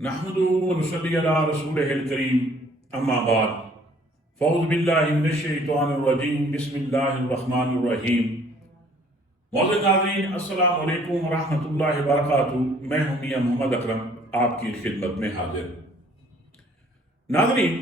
نحمده ونصلي على رسوله الكريم اما بعد فاعوذ باللہ من الشیطان الرجیم بسم اللہ الرحمن الرحیم معزز ناظرین السلام علیکم ورحمۃ اللہ وبرکاتہ۔ میں ہوں میاں محمد اکرم آپ کی خدمت میں حاضر۔ ناظرین،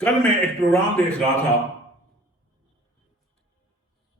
کل میں ایک پروگرام دیکھ رہا تھا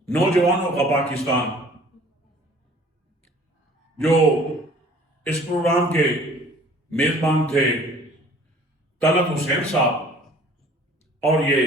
نوجوانوں کا پاکستان، جو اس پروگرام کے میزبان تھے طلعت حسین صاحب، اور یہ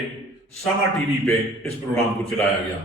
سما ٹی وی پہ اس پروگرام کو چلایا گیا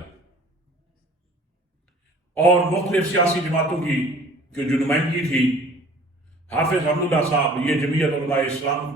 اور مختلف سیاسی جماعتوں کی جو نمائندگی تھی، حافظ حمداللہ صاحب یہ جمعیت علماء اسلام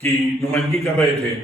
کی نمائندگی کر رہے تھے،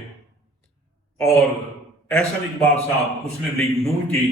اور احسن اقبال صاحب مسلم لیگ نون کی،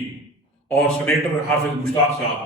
اور سینیٹر حافظ مشتاق صاحب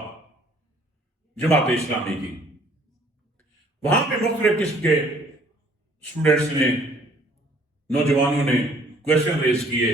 جماعت اسلامی کی۔ وہاں پہ مختلف قسم کے اسٹوڈنٹس نے، نوجوانوں نے کویشچن ریز کیے،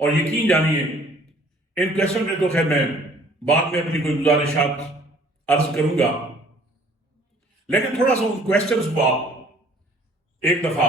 اور یقین جانیے ان کویشچن میں تو خیر میں بعد میں اپنی کوئی گزارشات عرض کروں گا، لیکن تھوڑا سا ان کویشچنس کو آپ ایک دفعہ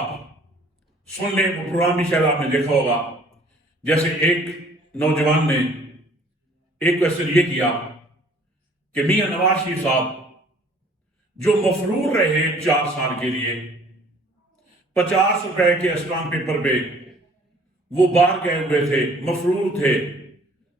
سن لیں۔ وہ پروگرام بھی شاید آپ نے دیکھا ہوگا۔ جیسے ایک نوجوان نے ایک کویشچن یہ کیا کہ میاں نواز شریف صاحب جو مفرور رہے 4 سال کے لیے، 50 روپے کے اسٹامپ پیپر پہ وہ باہر گئے ہوئے تھے، مفرور تھے،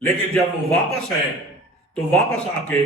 لیکن جب وہ واپس آئے تو واپس آ کے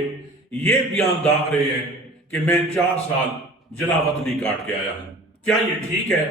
یہ بیان داغ رہے ہیں کہ میں 4 سال جلا وطنی کاٹ کے آیا ہوں۔ کیا یہ ٹھیک ہے؟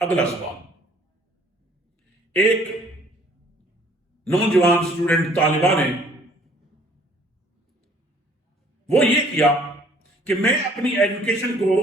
اگلا سوال، ایک نوجوان اسٹوڈنٹ طالبہ نے وہ یہ کیا کہ میں اپنی ایجوکیشن کو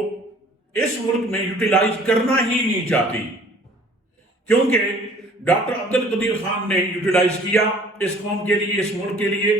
اس ملک میں یوٹیلائز کرنا ہی نہیں چاہتی، کیونکہ ڈاکٹر عبدالقدیر خان نے یوٹیلائز کیا اس قوم کے لیے، اس ملک کے لیے،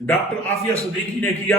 ڈاکٹر عافیہ صدیقی نے کیا،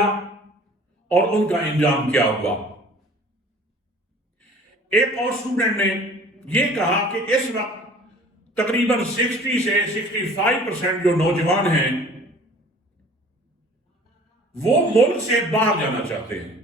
اور ان کا انجام کیا ہوا۔ ایک اور اسٹوڈنٹ نے یہ کہا کہ اس وقت تقریباً 60 سے 65% جو نوجوان ہیں وہ ملک سے باہر جانا چاہتے ہیں۔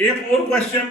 ایک اور کویشچن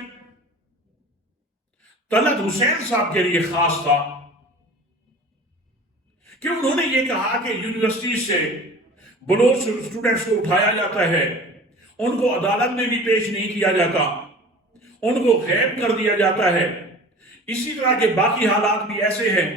طلعت حسین صاحب کے لیے خاص تھا کہ انہوں نے یہ کہا کہ یونیورسٹی سے بلوچ اسٹوڈنٹس کو اٹھایا جاتا ہے، ان کو عدالت میں بھی پیش نہیں کیا جاتا، ان کو غائب کر دیا جاتا ہے۔ اسی طرح کے باقی حالات بھی ایسے ہیں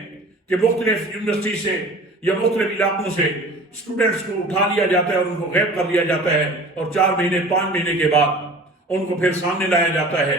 کہ مختلف یونیورسٹی سے یا مختلف علاقوں سے اسٹوڈنٹس کو اٹھا لیا جاتا ہے اور ان کو غائب کر دیا جاتا ہے، اور 4 مہینے 5 مہینے کے بعد ان کو پھر سامنے لایا جاتا ہے۔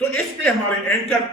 تو اس پہ ہمارے اینکر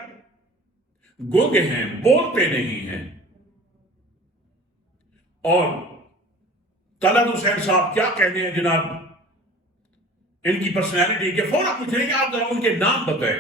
گونگے ہیں، بولتے نہیں ہیں، اور طلعت حسین صاحب کیا کہتے ہیں جناب ان کی پرسنالٹی کے؟ فوراً پوچھ رہے ہیں کہ آپ ذرا ان کے نام بتائیں۔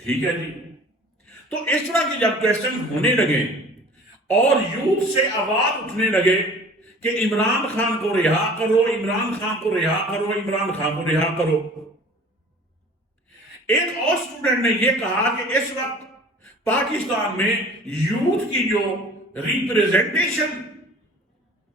ٹھیک ہے جی۔ تو اس طرح کے جب کویشچن ہونے لگے اور یوتھ سے آواز اٹھنے لگے کہ عمران خان کو رہا کرو، عمران خان کو رہا کرو، عمران خان کو رہا کرو، ایک اور اسٹوڈنٹ نے یہ کہا کہ اس وقت پاکستان میں یوتھ کی جو ریپریزنٹیشن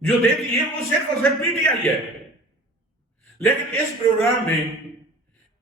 جو دیتی ہے وہ صرف اور صرف پی ٹی آئی ہے، لیکن اس پروگرام میں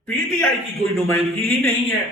پی ٹی آئی کی کوئی نمائندگی ہی نہیں ہے۔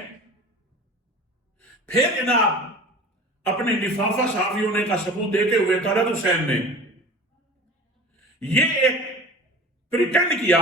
پھر جناب اپنے لفافہ صحافی ہونے کا ثبوت دیتے ہوئے طلعت حسین نے یہ ایک پریٹینڈ کیا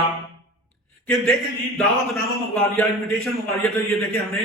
کہ دیکھیں جی دعوت نامہ منگوا لیا، انویٹیشن منگوا لیا، تو یہ دیکھیں ہم نے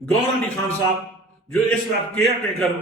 گوہر علی خان صاحب جو اس وقت care taker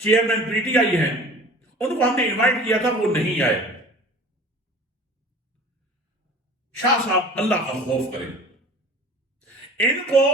chairman P T I ہیں، ان کو ہم نے انوائٹ کیا تھا، وہ نہیں آئے۔ شاہ صاحب اللہ کا خوف کریں، ان کو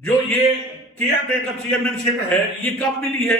جو یہ کیئر ٹیکر چیئرمین شپ ہے یہ کب ملی ہے؟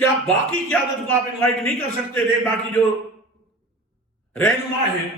کیا باقی قیادت کو آپ انوائٹ نہیں کر سکتے تھے؟ باقی جو رہنما ہیں،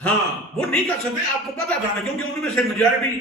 ہاں وہ نہیں کر سکتے، آپ کو پتا تھا نا، کیونکہ ان میں سے میجارٹی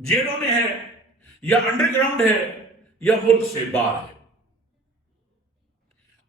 جیلوں میں ہے یا انڈر گراؤنڈ ہے یا ملک سے باہر ہے۔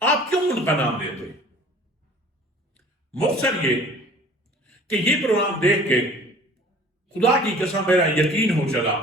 آپ کیوں ان کا نام دیتے؟ مقصد یہ کہ یہ پروگرام دیکھ کے خدا کی قسم میرا یقین ہو چلا،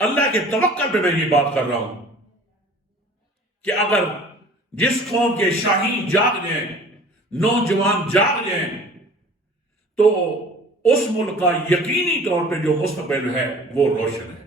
اللہ کے توکل پہ میں یہ بات کر رہا ہوں کہ اگر جس قوم کے شاہین جاگ جائیں، نوجوان جاگ جائیں، تو اس ملک کا یقینی طور پہ جو مستقبل ہے وہ روشن ہے۔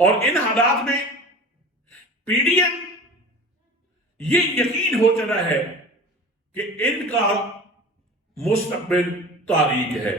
اور ان حالات میں پی ڈی ایم یہ یقین ہو چلا ہے کہ ان کا مستقبل تاریک ہے۔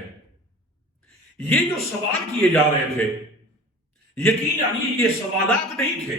یہ جو سوال کیے جا رہے تھے، یقیناً یہ سوالات نہیں تھے،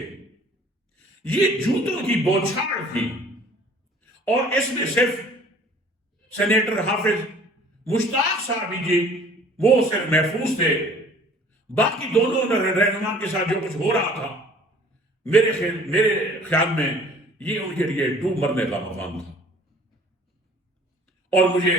یہ جوتوں کی بوچھاڑ تھی، اور اس میں صرف سینیٹر حافظ مشتاق صاحب جی وہ صرف محفوظ تھے، باقی دونوں رہنما کے ساتھ جو کچھ ہو رہا تھا میرے خیال میں یہ ان کے لیے ڈوب مرنے کا مقام تھا۔ اور مجھے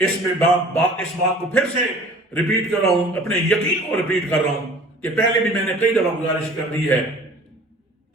اس بات کو پھر سے ریپیٹ کر رہا ہوں، اپنے یقین کو ریپیٹ کر رہا ہوں کہ پہلے بھی میں نے کئی دفعہ گزارش کر دی ہے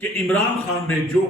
کہ عمران خان نے جو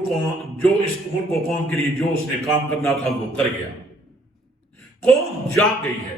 اس ملک کو قوم کے لیے جو اس نے کام کرنا تھا وہ کر گیا، قوم جاگ گئی ہے۔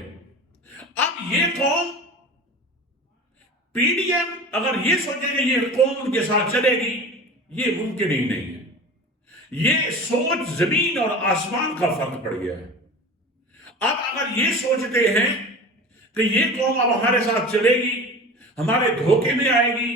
اب یہ قوم پی ڈی ایم اگر یہ سوچے کہ یہ قوم ان کے ساتھ چلے گی، یہ ممکن ہی نہیں ہے۔ یہ سوچ زمین اور آسمان کا فرق پڑ گیا ہے۔ اب اگر یہ سوچتے ہیں کہ یہ قوم اب ہمارے ساتھ چلے گی، ہمارے دھوکے میں آئے گی،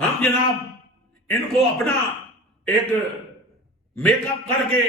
ہم جناب ان کو اپنا ایک میک اپ کر کے،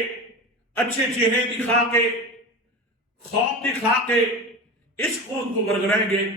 اچھے چہرے دکھا کے، خواب دکھا کے اس قوم کو ورگلائیں گے،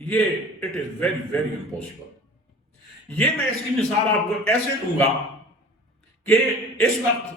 یہ it is very very impossible. یہ میں اس کی مثال آپ کو ایسے دوں گا کہ اس وقت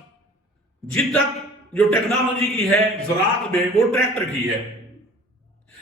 جدت جو ٹیکنالوجی کی ہے زراعت میں، وہ ٹریکٹر کی ہے،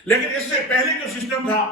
لیکن اس سے پہلے جو سسٹم تھا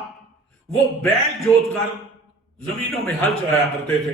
وہ بیل جوت کر زمینوں میں ہل چلایا کرتے تھے۔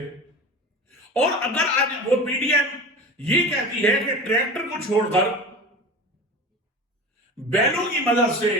اور اگر آج وہ پی ڈی ایم یہ کہتی ہے کہ ٹریکٹر کو چھوڑ کر بیلوں کی مدد سے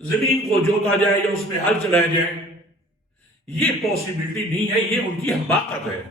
زمین کو جوتا جائے یا اس میں ہل چلایا جائے، یہ پاسبلٹی نہیں ہے، یہ ان کی حماقت ہے۔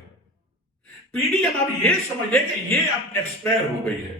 پی ڈی ایم اب یہ سمجھ لے کہ یہ اب ایکسپائر ہو گئی ہے،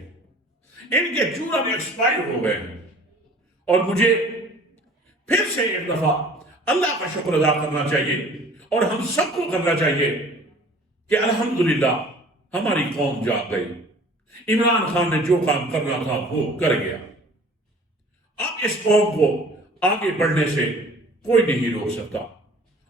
ان کے چور اب ایکسپائر ہو گئے ہیں۔ اور مجھے پھر سے ایک دفعہ اللہ کا شکر ادا کرنا چاہیے، اور ہم سب کو کرنا چاہیے کہ الحمدللہ ہماری قوم جاگ گئی، عمران خان نے جو کام کرنا تھا وہ کر گیا۔ اب اس قوم کو آگے بڑھنے سے کوئی نہیں روک سکتا،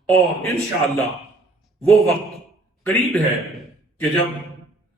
اور انشاءاللہ وہ وقت قریب ہے کہ جب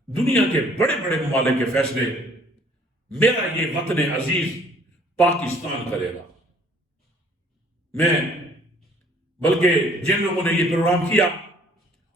دنیا کے بڑے بڑے ممالک کے فیصلے میرا یہ وطن عزیز پاکستان کرے گا۔ میں بلکہ جن لوگوں نے یہ پروگرام کیا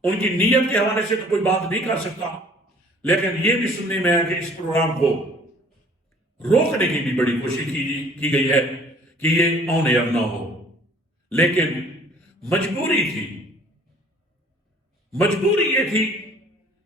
ان کی نیت کے حوالے سے تو کوئی بات نہیں کر سکتا، لیکن یہ بھی سننے میں ہے کہ اس پروگرام کو روکنے کی بھی بڑی کوشش کی گئی ہے کہ یہ آن ایئر نہ ہو، لیکن مجبوری تھی، مجبوری یہ تھی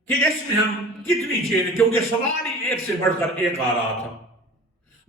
کہ اس میں ہم کتنی چیزیں، کیونکہ سوال ہی ایک سے بڑھ کر ایک آ رہا تھا۔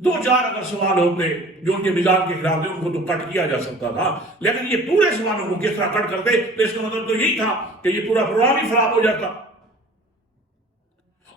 دو چار اگر سوال ہوتے جو ان کے مزاج کے خلاف تھے ان کو تو کٹ کیا جا سکتا تھا، لیکن یہ پورے سوالوں کو کس طرح کٹ کرتے تو اس کا مطلب تو یہی تھا کہ یہ پورا پروگرام ہی خراب ہو جاتا۔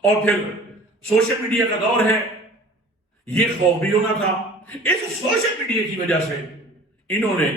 اور پھر سوشل میڈیا کا دور ہے، یہ خوف بھی ہونا تھا۔ اس سوشل میڈیا کی وجہ سے انہوں نے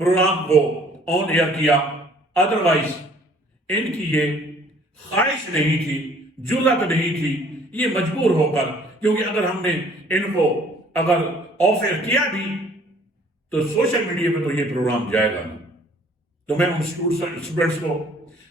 پروگرام کو آن ایئر کیا، ادروائز ان کی یہ خواہش نہیں تھی، جرأت نہیں تھی، یہ مجبور ہو کر، کیونکہ اگر ہم نے ان کو اگر آفر کیا بھی تو سوشل میڈیا پہ تو یہ پروگرام جائے گا نہیں۔ تو میں ان اسٹوڈنٹس کو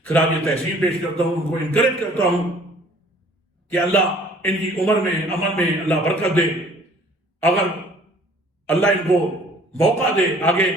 خراج تحسین پیش کرتا ہوں، ان کو انکریج کرتا ہوں کہ اللہ ان کی عمر میں، عمل میں اللہ برکت دے، اگر اللہ ان کو موقع دے آگے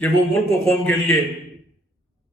کہ وہ ملک و قوم کے لیے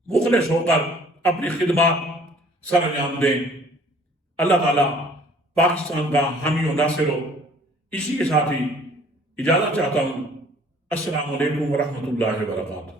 مخلص ہو کر اپنی خدمات سر انجام دیں، اللہ تعالیٰ پاکستان کا حامی و ناصر ہو۔ اسی کے ساتھ ہی اجازت چاہتا ہوں۔ السلام علیکم ورحمۃ اللہ وبرکاتہ۔